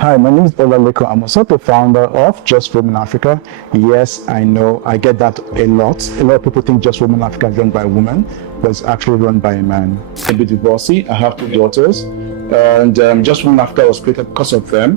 Hi, my name is Olalekan. I'm also the founder of Just Women Africa. Yes, I know, I get that a lot. A lot of people think Just Women Africa is run by a woman, but it's actually run by a man. I'm a bit divorcee. I have 2 daughters, and Just Women Africa was created because of them,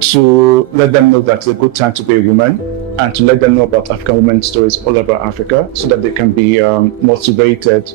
to let them know that it's a good time to be a woman, and to let them know about African women's stories all over Africa, so that they can be motivated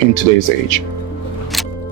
in today's age.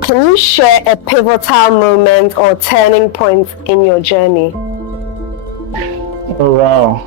Can you share a pivotal moment or turning point in your journey? Oh wow!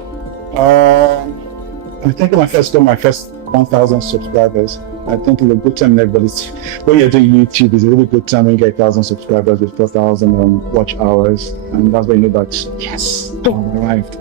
I think when I first got my first 1,000 subscribers, I think it's a good time. Everybody's when you're doing YouTube, it's a really good time when you get 1,000 subscribers with 4,000 watch hours, and that's when you know that yes, I've arrived.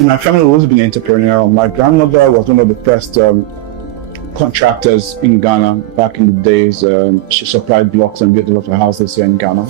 In my family, we've always been entrepreneurial. My grandmother was one of the first contractors in Ghana back in the days. She supplied blocks and built a lot of houses here in Ghana.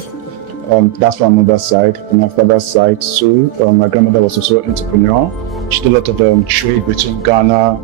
That's from my mother's side. From my father's side too, my grandmother was also entrepreneurial. She did a lot of trade between Ghana,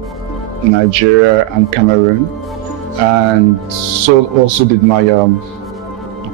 Nigeria, and Cameroon. And so also did my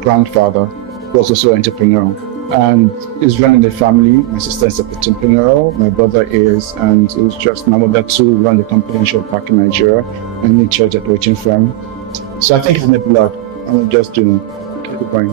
grandfather, who was also entrepreneurial. And he's running the family. My sister is entrepreneurial, my brother is, and it was just my mother too run the company shop back in Nigeria and in church at waiting firm. So I think it's in the blood. I'm just keep it going.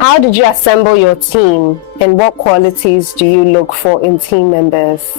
How did you assemble your team, and what qualities do you look for in team members?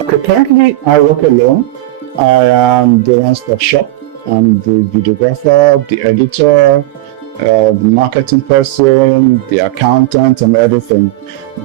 Okay, currently I work alone. I am the one-stop shop. I'm the videographer, the editor, the marketing person, the accountant, and everything.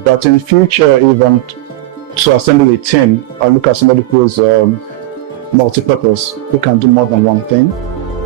But in the future, even to assemble a team, I look at somebody who's multi-purpose, who can do more than one thing.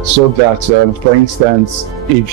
So that, for instance, if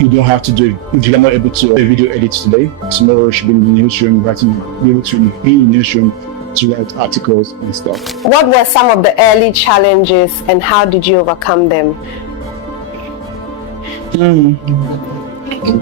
you don't have to do, if you're not able to video edit today, tomorrow you should be in the newsroom writing, be able to be in the newsroom to write articles and stuff. What were some of the early challenges, and how did you overcome them?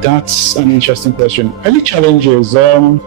That's an interesting question. Early challenges, when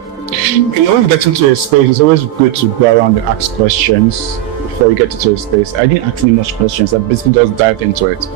you get into a space, it's always good to go around and ask questions before you get into a space. I didn't ask any much questions. I basically just dived into it,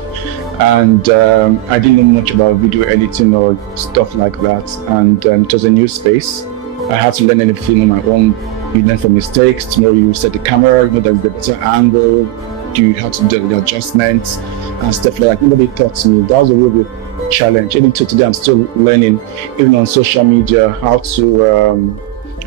and I didn't know much about video editing or stuff like that. And it was a new space. I had to learn everything on my own. You learn from mistakes. Tomorrow you set the camera, you know there's a better angle. You have to do the adjustments and stuff like that. Nobody taught me. That was a real big challenge. Even to today, I'm still learning, even on social media, how to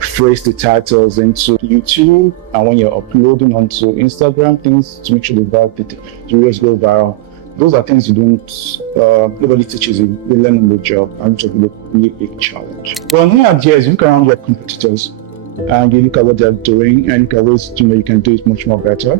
phrase the titles into YouTube, and when you're uploading onto Instagram, things to make sure the videos go viral. Those are things you don't, nobody teaches you. You learn on the job, and it's a really big challenge. Well, nowadays, you look around your competitors, and you look at what they're doing, and look at ways you can do it much more better.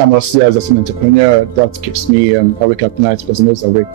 I must say, as an entrepreneur, that keeps me awake at night, because I'm always awake,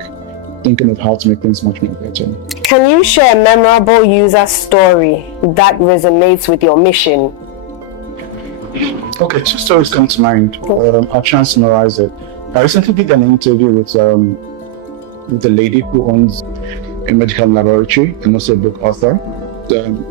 thinking of how to make things much more better. Can you share a memorable user story that resonates with your mission? Okay, 2 stories come to mind. I'll try and summarize it. I recently did an interview with a lady who owns a medical laboratory and also a book author.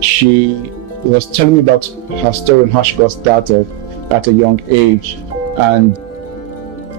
She was telling me about her story and how she got started at a young age. And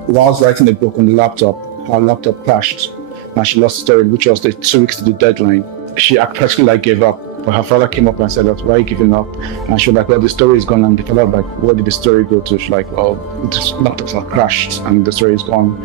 whilst writing the book on the laptop, her laptop crashed and she lost the story, which was the 2 weeks to the deadline. She practically gave up. But her father came up and said, why are you giving up? And she was like, well, the story is gone. And the father was like, where did the story go to? She's like, oh, the laptop crashed and the story is gone.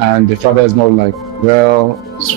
And the father is more like, well,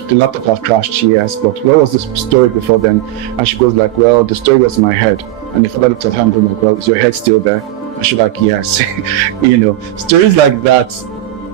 the laptop has crashed, yes, but where was the story before then? And she goes like, well, the story was in my head. And the father looked at her and goes like, well, is your head still there? And she's like, yes. Stories like that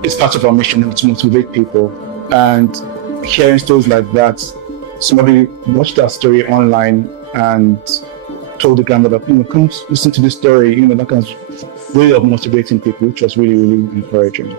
is part of our mission, to motivate people. And hearing stories like that, somebody watched that story online and told the grandmother, come listen to this story, that kind of way of motivating people, which was really, really encouraging.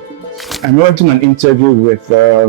I remember doing an interview with a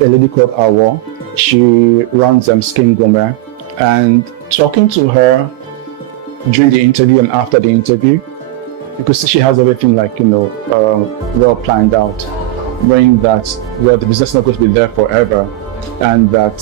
lady called Awa. She runs Skin Gourmet, and talking to her during the interview and after the interview, you could see she has everything well planned out, knowing that the business is not going to be there forever, and that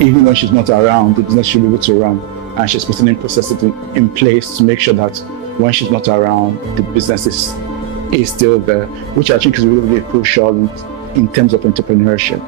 even when she's not around, the business should be able to run. And she's putting in processes in place to make sure that when she's not around, the business is still there, which I think is really, really crucial in terms of entrepreneurship.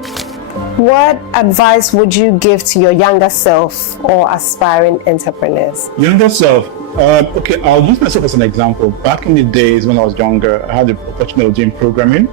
What advice would you give to your younger self or aspiring entrepreneurs? Younger self. Okay, I'll use myself as an example. Back in the days when I was younger, I had the opportunity of doing programming,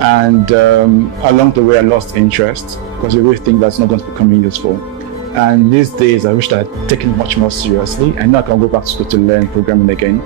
and along the way, I lost interest because I really think that's not going to become useful. And these days, I wish that I'd taken it much more seriously. I know I can go back to school to learn programming again,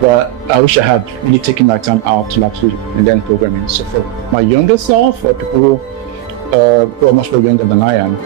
but I wish I had really taken my time out to actually learn programming. So for my younger self, or people who are much more younger than I am,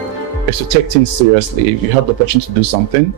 is to take things seriously. If you have the opportunity to do something,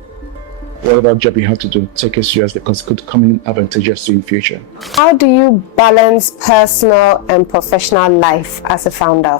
whatever job you have to do, take it seriously because it could come in advantageous to you in the future. How do you balance personal and professional life as a founder?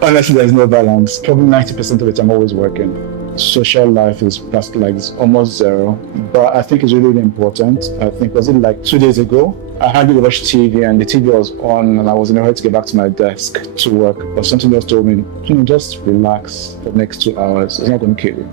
Honestly, there's no balance. Probably 90% of it, I'm always working. Social life is like it's almost zero, but I think it's really, really important. I think, was it like 2 days ago? I hardly watched TV and the TV was on and I was in a hurry to get back to my desk to work, but something just told me, just relax for the next 2 hours. It's not going to kill you.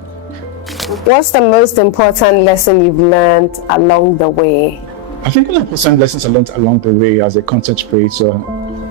What's the most important lesson you've learned along the way? I think one of the important lessons I learned along the way as a content creator,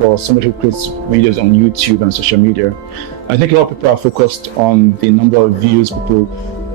for somebody who creates videos on YouTube and social media, I think a lot of people are focused on the number of views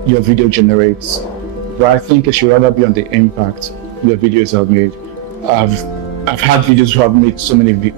your video generates, but I think it should rather be on the impact your videos have made. I've had videos who have made so many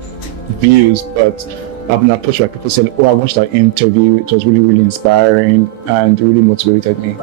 views, but I've been approached by people saying, "Oh, I watched that interview. It was really, really inspiring and really motivated me."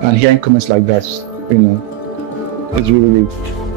And hearing comments like that, it's really, really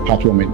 heartwarming.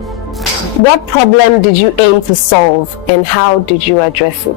What problem did you aim to solve and how did you address it?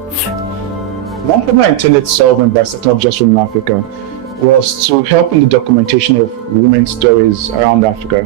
One problem I intended solving by setting up Just Women Africa was to help in the documentation of women's stories around Africa.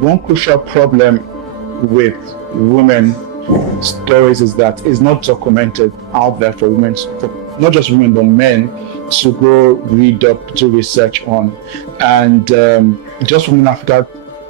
One crucial problem with women stories is that it's not documented out there for women, for not just women but men, to go read up, do research on. And Just Women Africa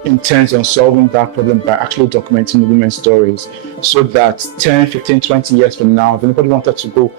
intends on solving that problem by actually documenting women's stories, so that 10, 15, 20 years from now, if anybody wanted to go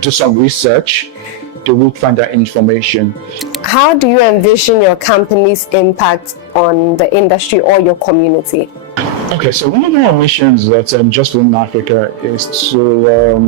do some research, they will find that information. How do you envision your company's impact on the industry or your community? Okay, so one of our missions that Just Women Africa is to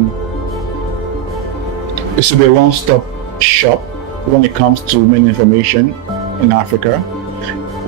be a one-stop shop when it comes to women information in Africa.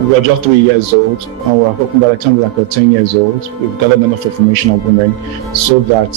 We're just 3 years old, and we're hoping by the time we're 10 years old, we've gathered enough information on women so that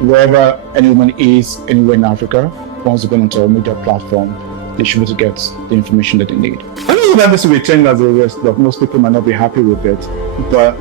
wherever any woman is anywhere in Africa, once they go into a media platform, they should be able to get the information that they need. I don't know that this will be taken as a risk, but most people might not be happy with it. But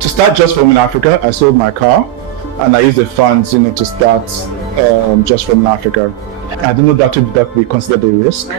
to start Just Women Africa, I sold my car, and I used the funds, to start Just Women Africa. I don't know that would be considered a risk.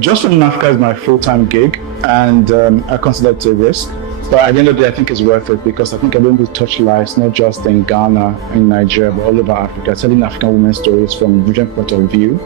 Just Women Africa is my full-time gig, and I consider it a risk. But at the end of the day, I think it's worth it because I think I'm able to touch lives, not just in Ghana, in Nigeria, but all over Africa, telling African women's stories from a different point of view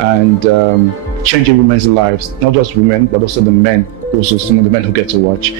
and changing women's lives, not just women, but also the men, also some of the men who get to watch.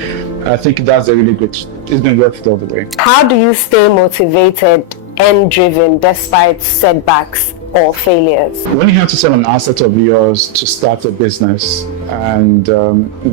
I think that's a really good, it's been worth it all the way. How do you stay motivated and driven despite setbacks or failures? When you have to sell an asset of yours to start a business, and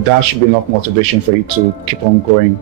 that should be enough motivation for you to keep on going,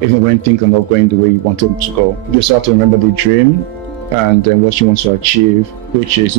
even when things are not going the way you want them to go. You just have to remember the dream and then what you want to achieve, which is,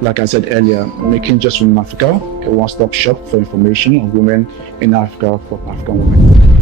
like I said earlier, making Just Women Africa a one-stop shop for information on women in Africa for African women.